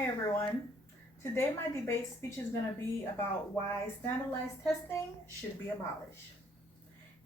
Hi everyone. Today my debate speech is going to be about why standardized testing should be abolished.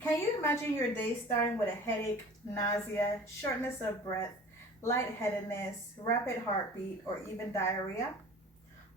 Can you imagine your day starting with a headache, nausea, shortness of breath, lightheadedness, rapid heartbeat, or even diarrhea?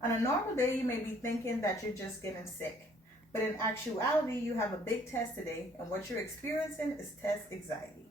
On a normal day, you may be thinking that you're just getting sick, but in actuality, you have a big test today, and what you're experiencing is test anxiety.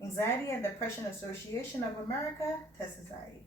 Anxiety and Depression Association of America, test anxiety.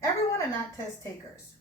Everyone are not test takers.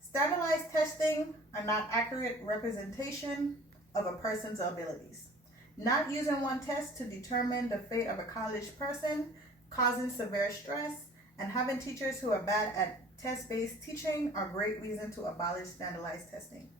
Standardized testing are not accurate representation of a person's abilities. Not using one test to determine the fate of a college person, causing severe stress, and having teachers who are bad at test-based teaching are great reason to abolish standardized testing.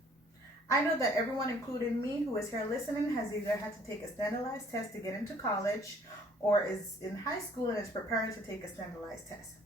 I know that everyone, including me, who is here listening, has either had to take a standardized test to get into college or is in high school and is preparing to take a standardized test.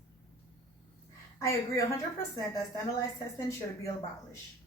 I agree 100% that standardized testing should be abolished.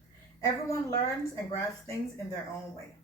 Everyone learns and grasps things in their own way.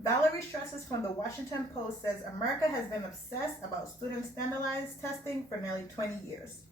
Valerie Stresses from the Washington Post says America has been obsessed about student standardized testing for nearly 20 years.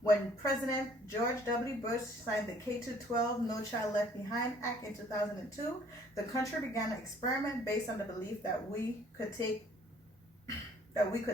When President George W. Bush signed the K-12 No Child Left Behind Act in 2002, the country began an experiment based on the belief that we could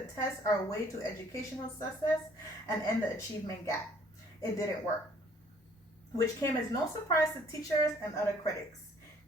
test our way to educational success and end the achievement gap. It didn't work, which came as no surprise to teachers and other critics.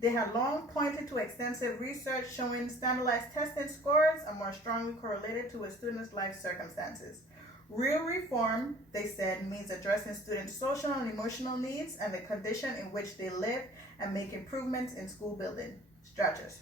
They had long pointed to extensive research showing standardized testing scores are more strongly correlated to a student's life circumstances. Real reform, they said, means addressing students' social and emotional needs and the condition in which they live and make improvements in school building structures.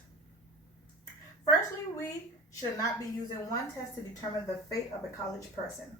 Firstly, we should not be using one test to determine the fate of a college person.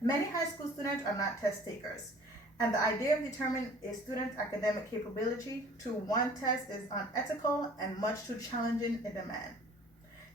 Many high school students are not test takers, and the idea of determining a student's academic capability to one test is unethical and much too challenging in demand.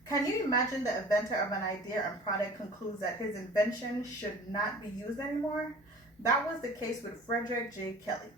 Can you imagine the inventor of an idea and product concludes that his invention should not be used anymore? That was the case with Frederick J. Kelly.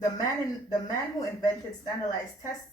The man who invented standardized tests.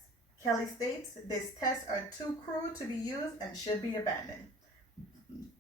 Kelly states, "These tests are too crude to be used and should be abandoned."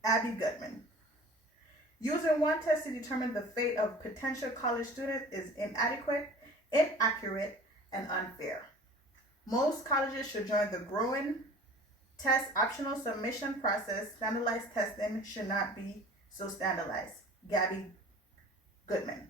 Abby Goodman. Using one test to determine the fate of potential college students is inadequate, inaccurate, and unfair. Most colleges should join the growing test optional submission process. Standardized testing should not be so standardized. Gabby Goodman.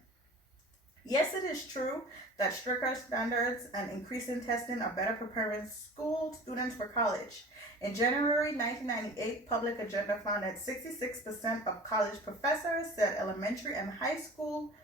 Yes, it is true that stricter standards and increasing testing are better preparing school students for college. In January 1998, Public Agenda found that 66% of college professors said elementary and high school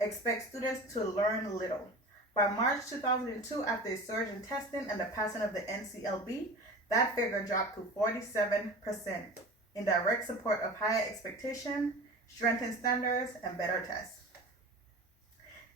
expect students to learn little. By March 2002, after a surge in testing and the passing of the NCLB, that figure dropped to 47% in direct support of higher expectation, strengthened standards, and better tests.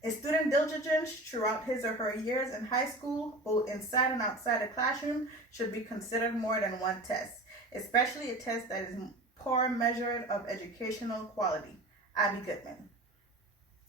A student diligence throughout his or her years in high school, both inside and outside the classroom, should be considered more than one test, especially a test that is poor measure of educational quality. Abby Goodman.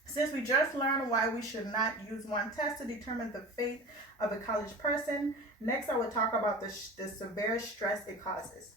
Since we just learned why we should not use one test to determine the fate of a college person, next I will talk about the severe stress it causes.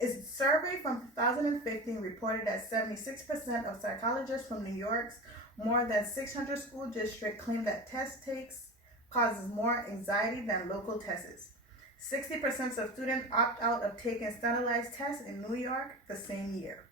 A survey from 2015 reported that 76% of psychologists from New York's more than 600 school districts claim that test takes causes more anxiety than local tests. 60% of students opt out of taking standardized tests in New York the same year.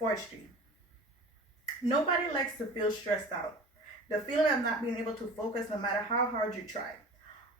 4th Street. Nobody likes to feel stressed out. The feeling of not being able to focus no matter how hard you try.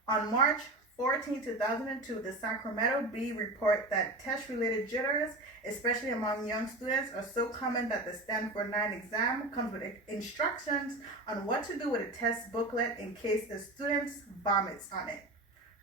On March 14, 2002, the Sacramento Bee report that test-related jitters, especially among young students, are so common that the Stanford 9 exam comes with instructions on what to do with a test booklet in case the student vomits on it.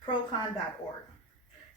Procon.org.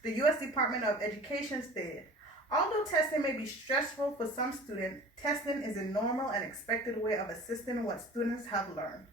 The U.S. Department of Education stated, although testing may be stressful for some students, testing is a normal and expected way of assisting what students have learned.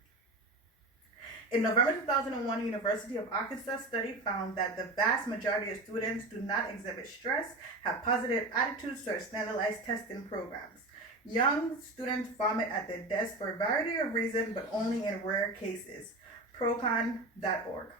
In November 2001, University of Arkansas study found that the vast majority of students do not exhibit stress, have positive attitudes towards standardized testing programs. Young students vomit at their desks for a variety of reasons, but only in rare cases. Procon.org.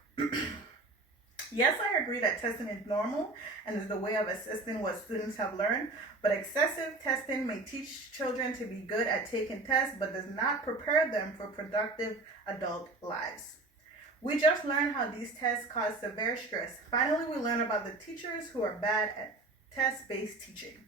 Yes, I agree that testing is normal and is the way of assessing what students have learned, but excessive testing may teach children to be good at taking tests but does not prepare them for productive adult lives. We just learned how these tests cause severe stress. Finally, we learned about the teachers who are bad at test-based teaching.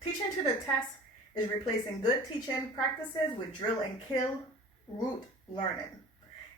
Teaching to the test is replacing good teaching practices with drill and kill rote learning.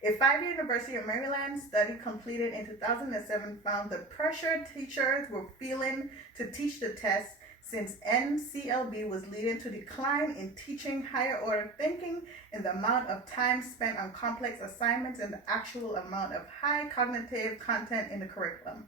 A 5-year University of Maryland study completed in 2007 found the pressure teachers were feeling to teach the test since NCLB was leading to decline in teaching higher order thinking and the amount of time spent on complex assignments and the actual amount of high cognitive content in the curriculum.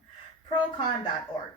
Procon.org.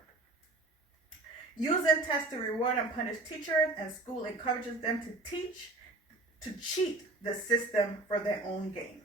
Using tests to reward and punish teachers, and school encourages them to cheat the system for their own gain.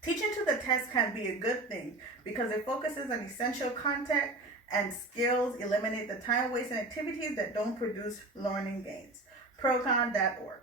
Teaching to the test can be a good thing because it focuses on essential content and skills, eliminate the time-wasting activities that don't produce learning gains. Procon.org.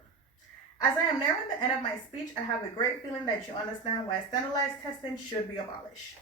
As I am nearing the end of my speech, I have a great feeling that you understand why standardized testing should be abolished.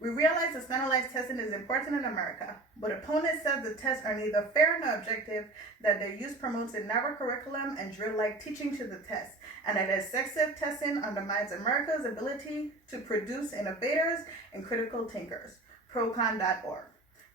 We realize that standardized testing is important in America, but opponents say the tests are neither fair nor objective, that their use promotes a narrow curriculum and drill-like teaching to the test, and that excessive testing undermines America's ability to produce innovators and critical thinkers. Procon.org.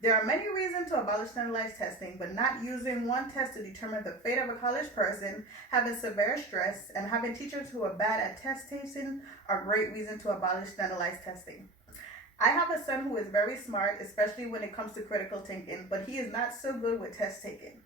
There are many reasons to abolish standardized testing, but not using one test to determine the fate of a college person, having severe stress, and having teachers who are bad at test taking are great reasons to abolish standardized testing. I have a son who is very smart, especially when it comes to critical thinking, but he is not so good with test taking.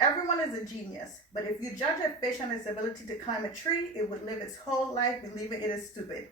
Everyone is a genius, but if you judge a fish on its ability to climb a tree, it would live its whole life believing it is stupid.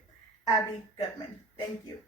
Abby Gutman. Thank you.